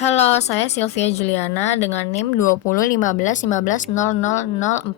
Halo, saya Sylvia Juliana dengan NIM 201515110004.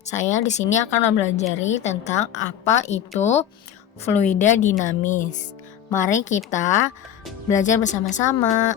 Saya di sini akan mempelajari tentang apa itu fluida dinamis. Mari kita belajar bersama-sama.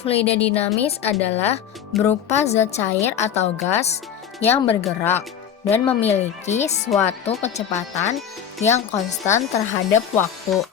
Fluida dinamis adalah berupa zat cair atau gas yang bergerak dan memiliki suatu kecepatan yang konstan terhadap waktu.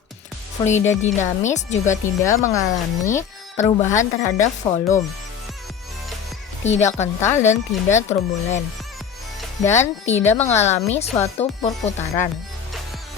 Fluida dinamis juga tidak mengalami perubahan terhadap volume, tidak kental dan tidak turbulen, dan tidak mengalami suatu perputaran.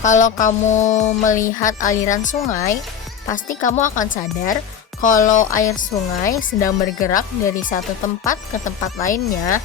Kalau kamu melihat aliran sungai, pasti kamu akan sadar kalau air sungai sedang bergerak dari satu tempat ke tempat lainnya.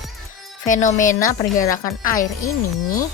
Fenomena pergerakan air ini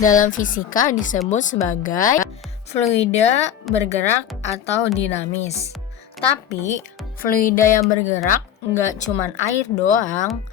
dalam fisika disebut sebagai fluida bergerak atau dinamis. Tapi fluida yang bergerak nggak cuman air doang.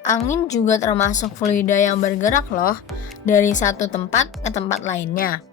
Angin juga termasuk fluida yang bergerak loh, dari satu tempat ke tempat lainnya.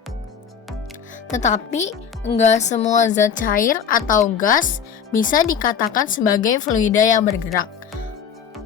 Tetapi nggak semua zat cair atau gas bisa dikatakan sebagai fluida yang bergerak.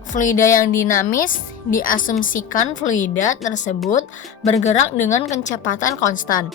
Fluida yang dinamis diasumsikan fluida tersebut bergerak dengan kecepatan konstan,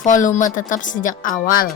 volume tetap sejak awal,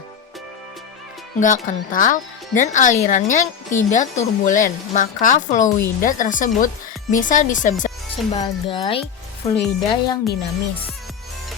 nggak kental, dan alirannya tidak turbulen, maka fluida tersebut bisa disebut sebagai fluida yang dinamis.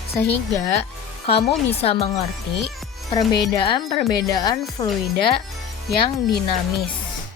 Sehingga kamu bisa mengerti perbedaan-perbedaan fluida yang dinamis.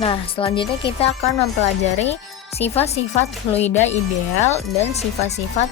Nah, selanjutnya kita akan mempelajari sifat-sifat fluida ideal dan sifat-sifat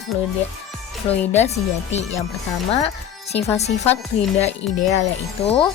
fluida sejati. Yang pertama, sifat-sifat fluida ideal yaitu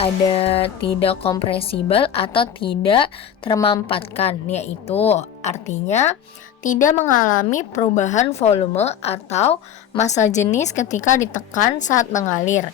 ada tidak kompresibel atau tidak termampatkan, yaitu artinya tidak mengalami perubahan volume atau massa jenis ketika ditekan saat mengalir.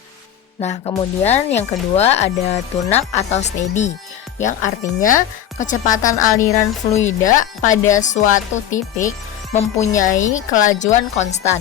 Nah, kemudian yang kedua ada tunak atau steady, yang artinya kecepatan aliran fluida pada suatu titik mempunyai kelajuan konstan.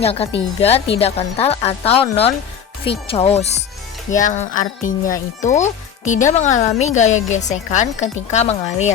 Yang ketiga tidak kental atau non-viscous, yang artinya itu tidak mengalami gaya gesekan ketika mengalir.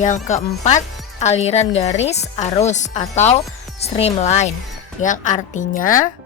Yang keempat, aliran garis arus atau streamline, yang artinya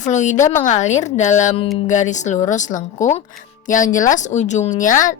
fluida mengalir dalam garis lurus lengkung yang jelas ujungnya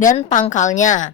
dan pangkalnya.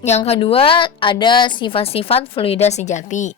Yang kedua, ada sifat-sifat fluida sejati.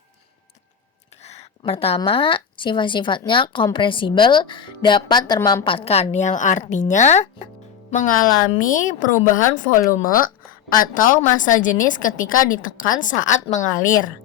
Pertama, sifat-sifatnya kompresibel, dapat termampatkan, yang artinya mengalami perubahan volume atau massa jenis ketika ditekan saat mengalir.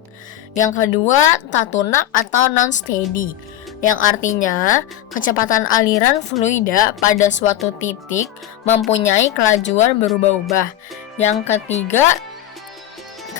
Yang kedua, tak tunak atau non-steady, yang artinya kecepatan aliran fluida pada suatu titik mempunyai kelajuan berubah-ubah. Yang ketiga,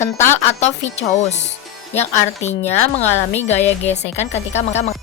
kental atau viscous, yang artinya mengalami gaya gesekan ketika mengalir.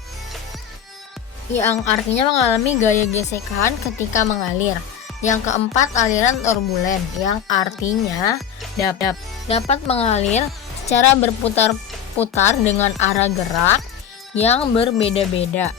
Yang keempat, aliran turbulen, yang artinya dapat mengalir secara berputar-putar dengan arah gerak yang berbeda-beda.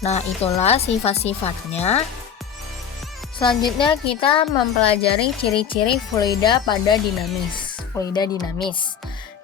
Nah, itulah sifat-sifatnya. Selanjutnya kita mempelajari ciri-ciri fluida pada dinamis. Fluida dinamis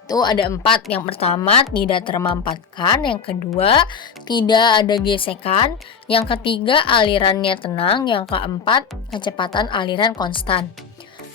itu ada 4. Yang pertama, tidak termampatkan. Yang kedua, tidak ada gesekan. Yang ketiga, alirannya tenang. Yang keempat, kecepatan aliran konstan.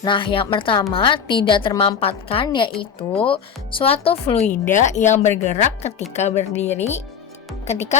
Nah, yang pertama, tidak termampatkan yaitu suatu fluida yang bergerak ketika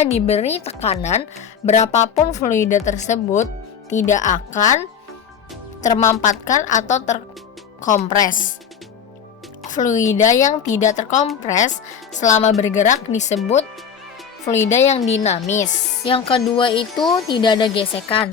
diberi tekanan berapapun fluida tersebut tidak akan termampatkan atau terkompres. Fluida yang tidak terkompres selama bergerak disebut fluida yang dinamis. Yang kedua itu tidak ada gesekan,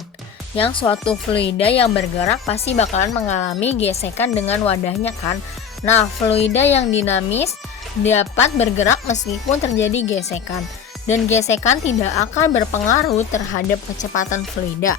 yang suatu fluida yang bergerak pasti bakalan mengalami gesekan dengan wadahnya kan. Nah, fluida yang dinamis dapat bergerak meskipun terjadi gesekan, dan gesekan tidak akan berpengaruh terhadap kecepatan fluida.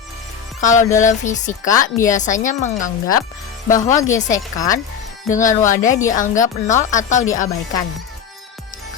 Kalau dalam fisika biasanya menganggap bahwa gesekan dengan wadah dianggap nol atau diabaikan.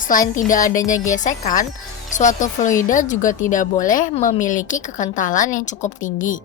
Selain tidak adanya gesekan, Suatu fluida juga tidak boleh memiliki kekentalan yang cukup tinggi.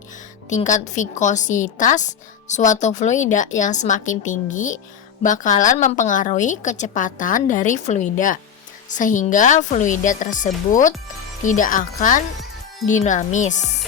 Tingkat vikositas suatu fluida yang semakin tinggi bakalan mempengaruhi kecepatan dari fluida, sehingga fluida tersebut tidak akan dinamis.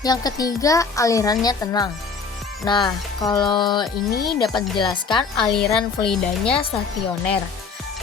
Yang ketiga, alirannya tenang. Nah, kalau ini dapat dijelaskan aliran fluidanya stasioner.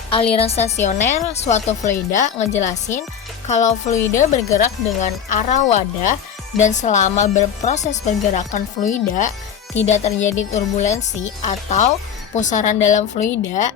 Aliran stasioner suatu fluida ngejelasin kalau fluida bergerak dengan arah wadah dan selama berproses pergerakan fluida tidak terjadi turbulensi atau pusaran dalam fluida.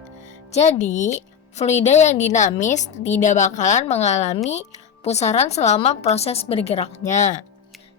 Jadi, fluida yang dinamis tidak bakalan mengalami pusaran selama proses bergeraknya.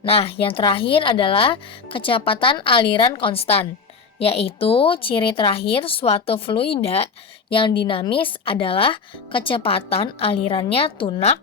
Nah, yang terakhir adalah kecepatan aliran konstan, yaitu ciri terakhir suatu fluida yang dinamis adalah kecepatan alirannya tunak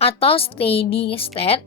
atau steady state.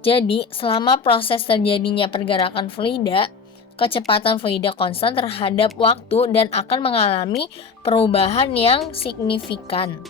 Jadi, selama proses terjadinya pergerakan fluida, kecepatan fluida konstan terhadap waktu dan akan mengalami perubahan yang signifikan.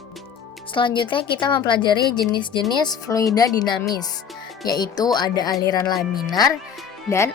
Selanjutnya kita mempelajari jenis-jenis fluida dinamis, yaitu ada aliran laminar dan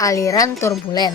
aliran turbulen.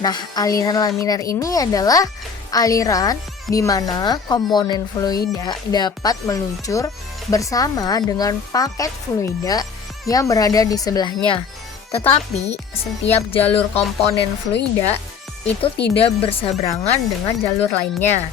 Nah, aliran laminar ini adalah aliran di mana komponen fluida dapat meluncur bersama dengan paket fluida yang berada di sebelahnya. Tetapi, setiap jalur komponen fluida itu tidak berseberangan dengan jalur lainnya.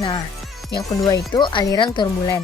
Nah, yang kedua itu aliran turbulen.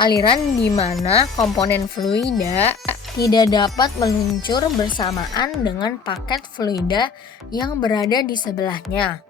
Aliran di mana komponen fluida tidak dapat meluncur bersamaan dengan paket fluida yang berada di sebelahnya.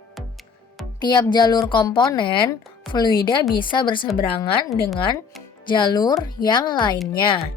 Tiap jalur komponen fluida bisa berseberangan dengan jalur yang lainnya.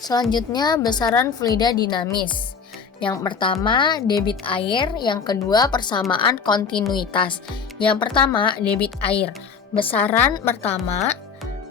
Selanjutnya, besaran fluida dinamis. Yang pertama, debit air. Yang kedua, persamaan kontinuitas. Yang pertama, debit air. Besaran pertama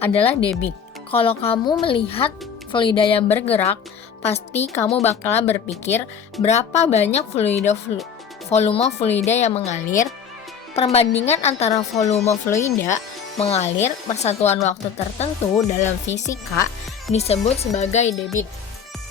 adalah debit. Kalau kamu melihat fluida yang bergerak, pasti kamu bakalan berpikir berapa banyak volume fluida yang mengalir. Perbandingan antara volume fluida mengalir persatuan waktu tertentu dalam fisika disebut sebagai debit.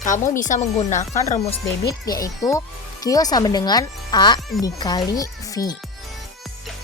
Kamu bisa menggunakan rumus debit, yaitu Q sama dengan A dikali V.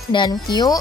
Dan Q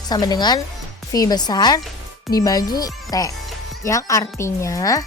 sama dengan V besar dibagi T. Yang artinya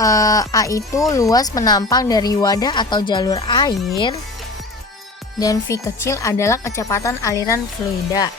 A itu luas penampang dari wadah atau jalur air, dan V kecil adalah kecepatan aliran fluida.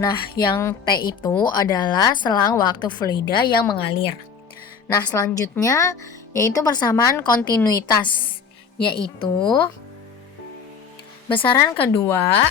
Nah, yang T itu adalah selang waktu fluida yang mengalir. Nah, selanjutnya yaitu persamaan kontinuitas, yaitu besaran kedua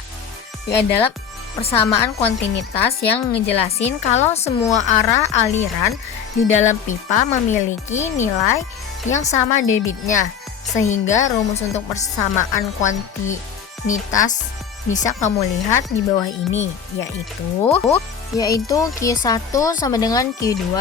adalah persamaan kontinuitas yang ngejelasin kalau semua arah aliran di dalam pipa memiliki nilai yang sama debitnya, sehingga rumus untuk persamaan kontinuitas bisa kamu lihat di bawah ini, yaitu Q1 sama dengan Q2.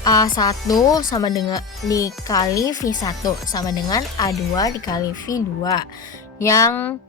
A1 sama dengan dikali V1 sama dengan A2 dikali V2. Yang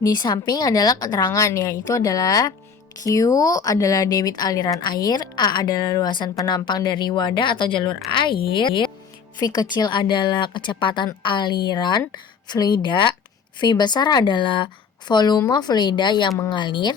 di samping adalah keterangan, yaitu adalah Q adalah debit aliran air, A adalah luasan penampang dari wadah atau jalur air, V kecil adalah kecepatan aliran fluida, V besar adalah volume fluida yang mengalir,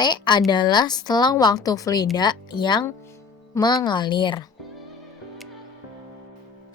T adalah selang waktu fluida yang mengalir.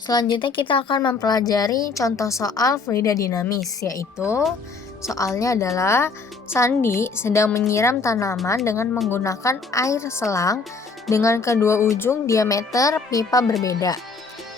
Selanjutnya kita akan mempelajari contoh soal fluida dinamis, yaitu soalnya adalah Sandi sedang menyiram tanaman dengan menggunakan air selang dengan kedua ujung diameter pipa berbeda.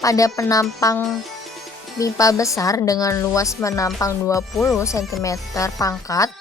Pada penampang pipa besar dengan luas menampang 20 cm pangkat,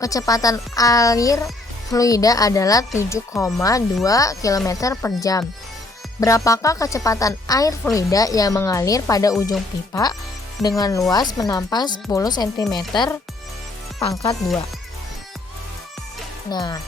kecepatan alir fluida adalah 7,2 km per jam. Berapakah kecepatan air fluida yang mengalir pada ujung pipa dengan luas menampang 10 cm pangkat 2? Nah,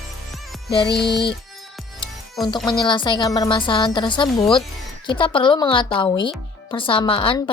untuk menyelesaikan permasalahan tersebut, kita perlu mengetahui persamaan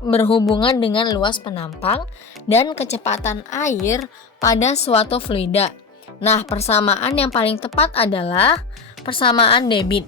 berhubungan dengan luas penampang dan kecepatan air pada suatu fluida. Nah, persamaan yang paling tepat adalah persamaan debit.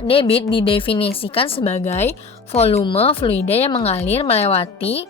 Debit didefinisikan sebagai volume fluida yang mengalir melewati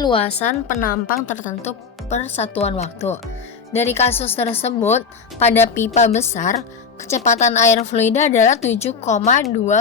luasan penampang tertentu per satuan waktu. Dari kasus tersebut, pada pipa besar, kecepatan air fluida adalah 7,2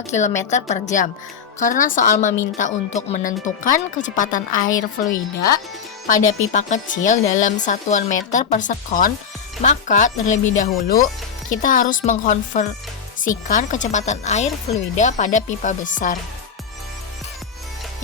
km per jam. Karena soal meminta untuk menentukan kecepatan air fluida pada pipa kecil dalam satuan meter per sekon, maka terlebih dahulu kita harus mengkonversikan kecepatan air fluida pada pipa besar,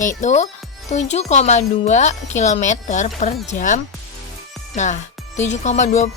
yaitu 7,2 km per jam. Nah, 7,2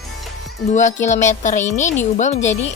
km ini diubah menjadi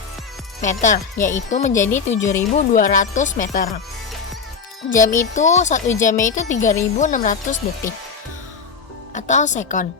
meter, yaitu menjadi 7.200 meter. Jam itu, 1 jamnya itu 3.600 detik atau sekon,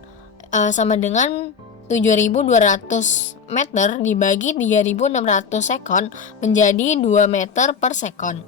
sama dengan 7.200 meter dibagi 3.600 sekon menjadi 2 meter per sekon.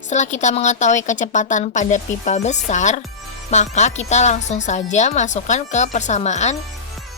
Setelah kita mengetahui kecepatan pada pipa besar, maka kita langsung saja masukkan ke persamaan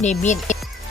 debit.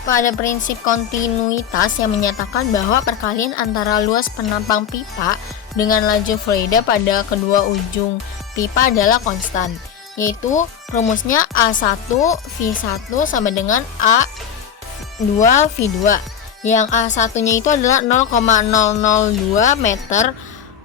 Pada prinsip kontinuitas yang menyatakan bahwa perkalian antara luas penampang pipa dengan laju fluida pada kedua ujung pipa adalah konstan, yaitu rumusnya A1V1 sama dengan A2V2, yang A1-nya itu adalah 0,002 meter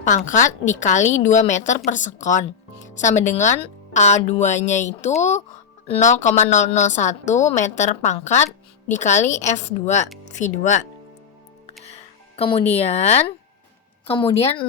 pangkat dikali 2 meter per sekon, sama dengan A2-nya itu 0,001 meter pangkat dikali F2 V2. Kemudian 0,002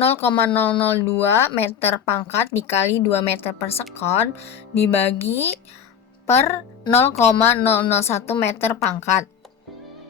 meter pangkat dikali 2 meter per sekon dibagi per 0,001 meter pangkat.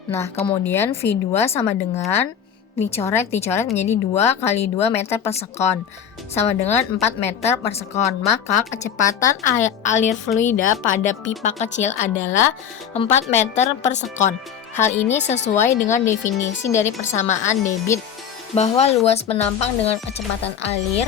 Nah, kemudian V2 sama dengan dicoret menjadi 2 kali 2 meter per sekon sama dengan 4 meter per sekon. Maka kecepatan alir fluida pada pipa kecil adalah 4 meter per sekon. Hal ini sesuai dengan definisi dari persamaan debit, bahwa luas penampang dengan kecepatan alir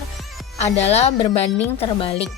adalah berbanding terbalik.